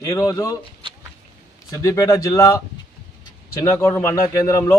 ఈరోజు సిద్దిపేట జిల్లా చిన్నకోట మండల కేంద్రంలో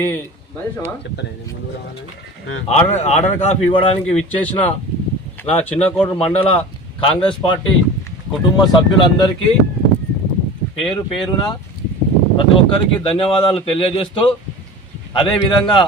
ఈ ఆర్డర్ కాఫీ ఇవ్వడానికి విచ్చేసిన నా చిన్నకోట మండల కాంగ్రెస్ పార్టీ కుటుంబ సభ్యులందరికీ పేరు పేరున ప్రతి ఒక్కరికి ధన్యవాదాలు తెలియజేస్తూ, అదేవిధంగా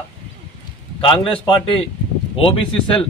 Congress party OBC cell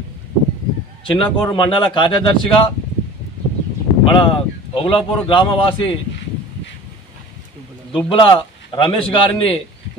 Chinnakota మండల కార్యదర్శిగా మన ఒగులాపూర్ గ్రామవాసి దుబ్బుల రమేష్ గారిని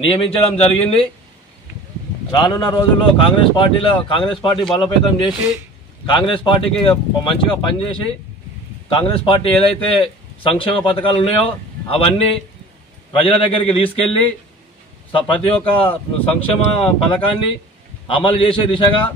నియమించడం జరిగింది. రానున్న రోజుల్లో కాంగ్రెస్ పార్టీ బలోపేతం చేసి కాంగ్రెస్ పార్టీకి మంచిగా పనిచేసి కాంగ్రెస్ పార్టీ ఏదైతే సంక్షేమ పథకాలు ఉన్నాయో అవన్నీ ప్రజల దగ్గరికి తీసుకెళ్లి ప్రతి ఒక్క సంక్షేమ పథకాన్ని అమలు చేసే దిశగా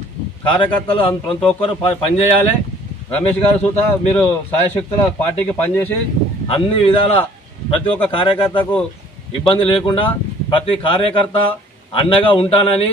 కార్యకర్తలు ప్రతి ఒక్కరు పనిచేయాలి. రమేష్ గారు సూత మీరు సాయశక్తుల పార్టీకి పనిచేసి అన్ని విధాల ప్రతి ఒక్క కార్యకర్తకు ఇబ్బంది లేకుండా ప్రతి కార్యకర్త అండగా ఉంటానని,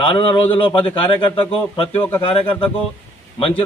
రానున్న రోజుల్లో ప్రతి ఒక్క కార్యకర్తకు మంచి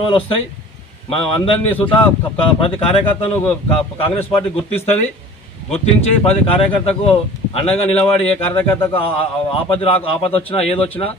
రోజులు వస్తాయి. మనం అందరినీ సుత ప్రతి కార్యకర్తను కాంగ్రెస్ పార్టీ గుర్తించి ప్రతి కార్యకర్తకు అండగా నిలబడి ఏ కార్యకర్తకు ఆపద వచ్చినా ఏదొచ్చినా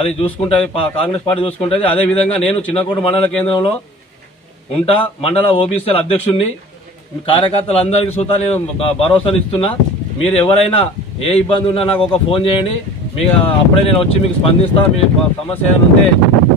అది చూసుకుంటుంది, కాంగ్రెస్ పార్టీ చూసుకుంటుంది. అదేవిధంగా నేను చిన్నకోట మండల కేంద్రంలో ఉంటా, మండల ఓబీసీల అధ్యక్షుడిని. కార్యకర్తలందరికీ సుతా నేను భరోసాను ఇస్తున్నా. మీరు ఎవరైనా ఏ ఇబ్బంది ఉన్నా నాకు ఒక ఫోన్ చేయండి, అప్పుడే నేను వచ్చి మీకు స్పందిస్తా. మీ సమస్యలు ఉంటే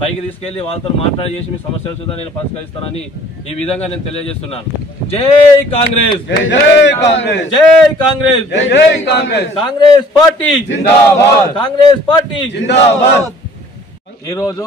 పైకి తీసుకెళ్లి వాళ్ళతో మాట్లాడి చేసి మీ సమస్యలు సుతా నేను పరిష్కరిస్తానని ఈ విధంగా నేను తెలియజేస్తున్నాను. జై కాంగ్రెస్, జై కాంగ్రెస్, కాంగ్రెస్ పార్టీ జిందాబాద్, కాంగ్రెస్ పార్టీ జిందాబాద్. ఈరోజు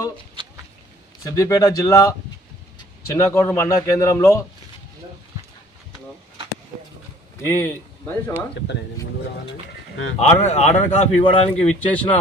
సిద్దిపేట జిల్లా చిన్నకోట మండల కేంద్రంలో ఈ ఆర్డర్ కాఫీ ఇవ్వడానికి విచ్చేసిన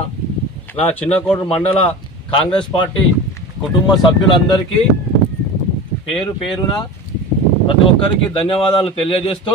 నా చిన్నకోట మండల కాంగ్రెస్ పార్టీ కుటుంబ సభ్యులందరికీ పేరు పేరున ప్రతి ఒక్కరికి ధన్యవాదాలు తెలియజేస్తూ,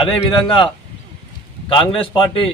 అదేవిధంగా Congress party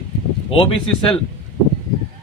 OBC cell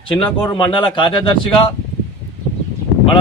Chinnakota మండల కార్యదర్శిగా మన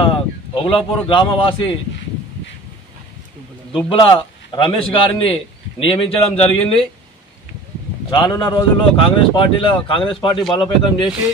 ఒగులాపూర్ గ్రామవాసి దుబ్బుల రమేష్ గారిని నియమించడం జరిగింది. రానున్న రోజుల్లో కాంగ్రెస్ పార్టీ బలోపేతం చేసి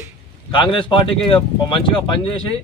కాంగ్రెస్ పార్టీకి మంచిగా పనిచేసి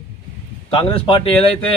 కాంగ్రెస్ పార్టీ ఏదైతే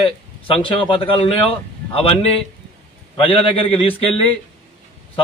సంక్షేమ పథకాలు ఉన్నాయో అవన్నీ ప్రజల దగ్గరికి తీసుకెళ్లి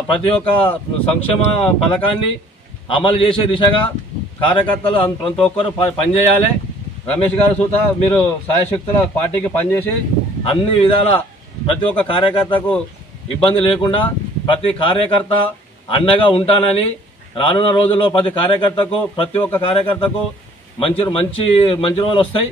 ప్రతి ఒక్క సంక్షేమ పథకాన్ని అమలు చేసే దిశగా కార్యకర్తలు ప్రతి ఒక్కరు పనిచేయాలి. రమేష్ గారు సూత మీరు సాయశక్తుల పార్టీకి పనిచేసి అన్ని విధాల ప్రతి ఒక్క కార్యకర్తకు ఇబ్బంది లేకుండా ప్రతి కార్యకర్త అండగా ఉంటానని, రానున్న రోజుల్లో ప్రతి ఒక్క కార్యకర్తకు మంచి రోజులు వస్తాయి.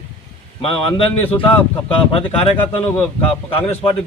మనం అందరినీ సుత ప్రతి కార్యకర్తను కాంగ్రెస్ పార్టీ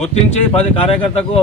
గుర్తించి ప్రతి కార్యకర్తకు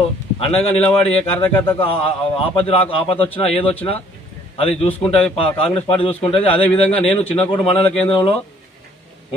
అండగా నిలబడి ఏ కార్యకర్తకు ఆపద వచ్చినా ఏదొచ్చినా అది చూసుకుంటుంది, కాంగ్రెస్ పార్టీ చూసుకుంటుంది. అదేవిధంగా నేను చిన్నకోట మండల కేంద్రంలో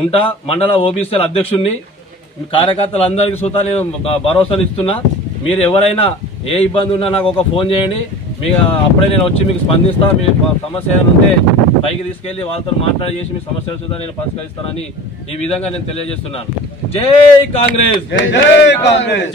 ఉంటా, మండల ఓబీసీల అధ్యక్షుడిని. కార్యకర్తలందరికీ సుతా నేను భరోసాను ఇస్తున్నా. మీరు ఎవరైనా ఏ ఇబ్బంది ఉన్నా నాకు ఒక ఫోన్ చేయండి, అప్పుడే నేను వచ్చి మీకు స్పందిస్తా. మీ సమస్యలు ఉంటే పైకి తీసుకెళ్లి వాళ్ళతో మాట్లాడి చేసి మీ సమస్యలు సుతా నేను పరిష్కరిస్తానని ఈ విధంగా నేను తెలియజేస్తున్నాను. జై కాంగ్రెస్,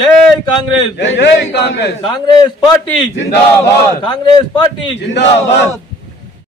జై కాంగ్రెస్, కాంగ్రెస్ పార్టీ జిందాబాద్, కాంగ్రెస్ పార్టీ జిందాబాద్.